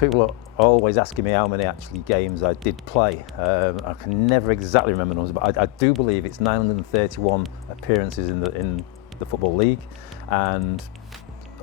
People are always asking me how many actually games I did play. I can never exactly remember numbers, but I do believe it's 931 appearances in the Football League, and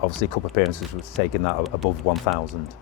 obviously a couple of appearances was taking that above 1,000.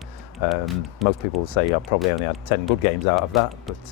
Most people will say I probably only had 10 good games out of that, but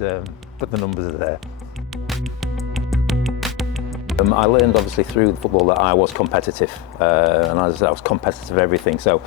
the numbers are there. I learned obviously through the football that I was competitive, and as I said, I was competitive everything. So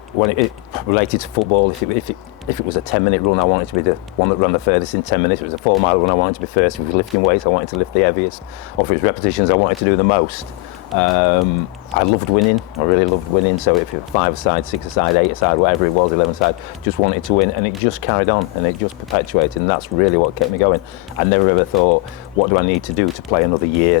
when it related to football, if it was a 10-minute run, I wanted to be the one that ran the furthest in 10 minutes. If it was a 4-mile run, I wanted to be first. If it was lifting weights, I wanted to lift the heaviest. Or if it was repetitions, I wanted to do the most. I loved winning. I really loved winning. So if it was 5-a-side, 6-a-side, 8-a-side, whatever it was, 11-a-side, just wanted to win, and it just carried on and it just perpetuated, and that's really what kept me going. I never ever thought, what do I need to do to play another year,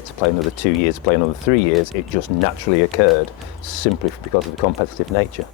to play another 2 years, to play another 3 years? It just naturally occurred, simply because of the competitive nature.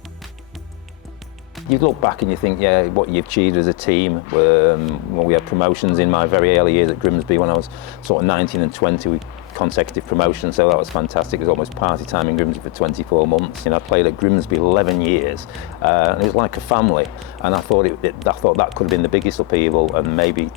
You look back and you think, yeah, what you achieved as a team. When we had promotions in my very early years at Grimsby, when I was sort of 19 and 20, we consecutive promotions, so that was fantastic. It was almost party time in Grimsby for 24 months. I played at Grimsby 11 years, and it was like a family. And I thought that could have been the biggest upheaval, and maybe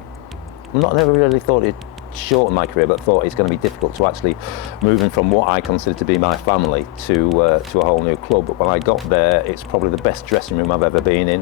never really thought it shorten my career, but thought it's going to be difficult to actually moving from what I consider to be my family to a whole new club. But when I got there, it's probably the best dressing room I've ever been in.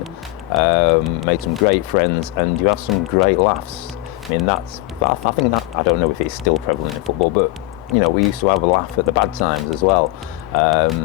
Made some great friends, and you have some great laughs. I mean, I think that, I don't know if it's still prevalent in football, but we used to have a laugh at the bad times as well.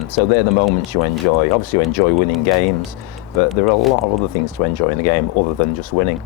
So they're the moments you enjoy. Obviously you enjoy winning games, but there are a lot of other things to enjoy in the game other than just winning.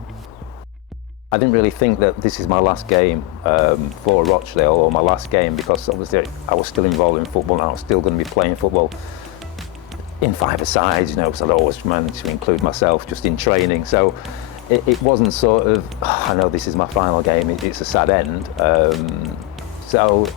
I didn't really think that this is my last game for Rochdale, or my last game, because obviously I was still involved in football and I was still going to be playing football in 5-a-sides, because I'd always managed to include myself just in training. So it wasn't sort of, I know this is my final game, it's a sad end. So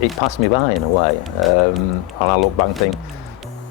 it passed me by in a way. And I look back and think,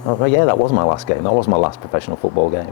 oh yeah, that was my last game. That was my last professional football game.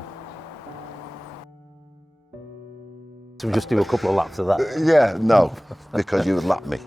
So we just do a couple of laps of that? Yeah, no, because you would lap me.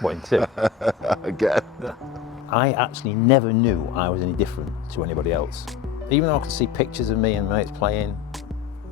What, in two? Again. I actually never knew I was any different to anybody else. Even though I could see pictures of me and mates playing,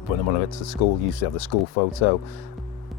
when I went to school, used to have the school photo,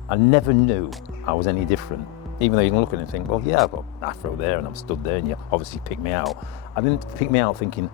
I never knew I was any different. Even though you can look at it and think, well, yeah, I've got an afro there and I'm stood there and you obviously pick me out. I didn't pick me out thinking,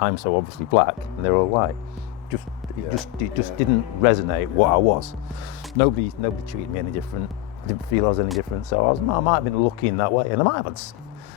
I'm so obviously black and they're all white. It just didn't resonate what I was. Nobody treated me any different. I didn't feel I was any different, so I might have been lucky in that way, and I might have had,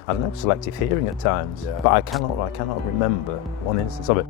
I don't know, selective hearing at times, but I cannot remember one instance of it.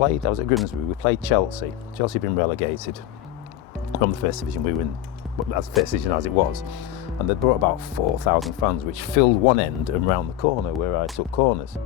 I was at Grimsby, we played Chelsea. Chelsea had been relegated from the first division. We were in as first division as it was, and they'd brought about 4,000 fans, which filled one end and round the corner where I took corners.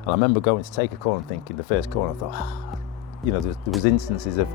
And I remember going to take a corner and thinking, the first corner, I thought, there was instances of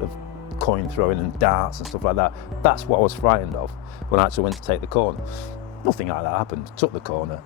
coin throwing and darts and stuff like that. That's what I was frightened of when I actually went to take the corner. Nothing like that happened. Took the corner,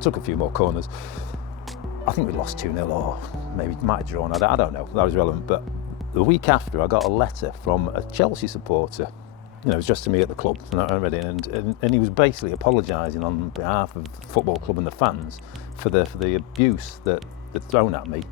took a few more corners. I think we lost 2-0, or maybe might have drawn. I don't know, that was relevant. But the week after, I got a letter from a Chelsea supporter. It was just to me at the club, I read it, and he was basically apologising on behalf of the football club and the fans for the abuse that they'd thrown at me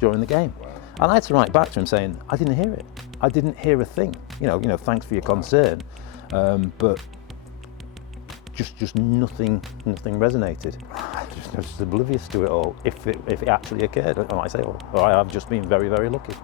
during the game. Wow. And I had to write back to him saying, I didn't hear it. I didn't hear a thing. Thanks for your concern, but just nothing resonated. I was just oblivious to it all. If it actually occurred, I might say, or I have just been very, very lucky.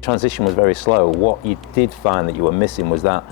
Transition was very slow. What you did find that you were missing was that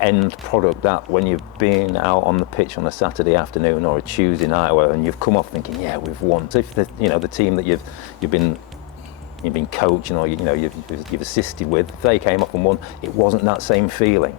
end product, that when you've been out on the pitch on a Saturday afternoon or a Tuesday night, and you've come off thinking, yeah, we've won. So if the team that you've been coaching or you've assisted with, if they came up and won, it wasn't that same feeling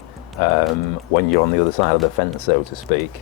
when you're on the other side of the fence, so to speak.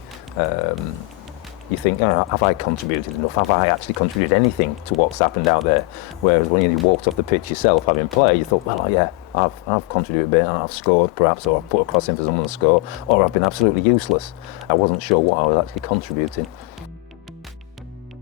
You think, oh, have I contributed enough? Have I actually contributed anything to what's happened out there? Whereas when you walked off the pitch yourself, having played, you thought, well, yeah, I've contributed a bit, and I've scored perhaps, or I've put a cross in for someone to score, or I've been absolutely useless. I wasn't sure what I was actually contributing.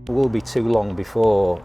It will be too long before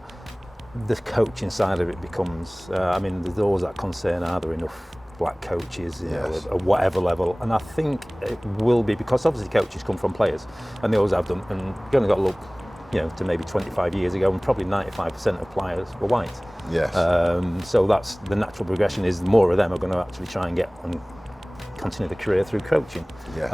the coaching side of it becomes, there's always that concern, are there enough black coaches, at whatever level, and I think it will be, because obviously coaches come from players, and they always have them, and you've only got to look to maybe 25 years ago, and probably 95% of players were white. Yes. So that's the natural progression, is more of them are going to actually try and get and continue the career through coaching. Yes.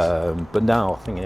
But now I think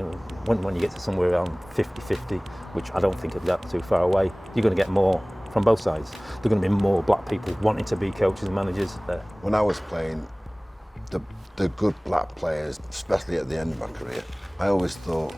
when you get to somewhere around 50-50, which I don't think is that too far away, you're going to get more from both sides. There are going to be more black people wanting to be coaches and managers there. When I was playing, the good black players, especially at the end of my career, I always thought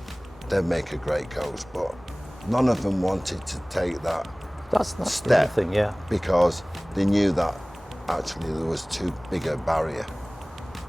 they'd make a great coach, but none of them wanted to take that That's step the other thing, yeah. because they knew that actually there was too big a barrier.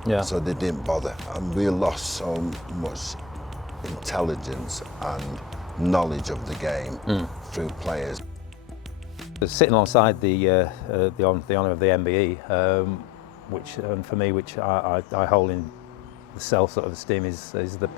Yeah. So they didn't bother, and we lost so much intelligence and knowledge of the game through players. Sitting alongside the honour of the MBE, which for me, which I hold in the self-esteem, is the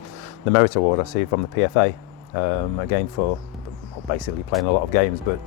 Merit Award I see from the PFA. Again, for basically playing a lot of games, but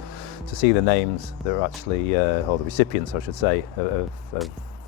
to see the names that are actually, or the recipients I should say, of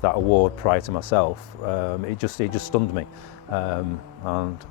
that award prior to myself, it just stunned me, and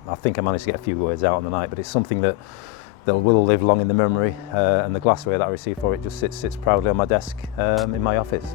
I think I managed to get a few words out on the night, but it's something that will live long in the memory, and the glassware that I received for it just sits proudly on my desk in my office.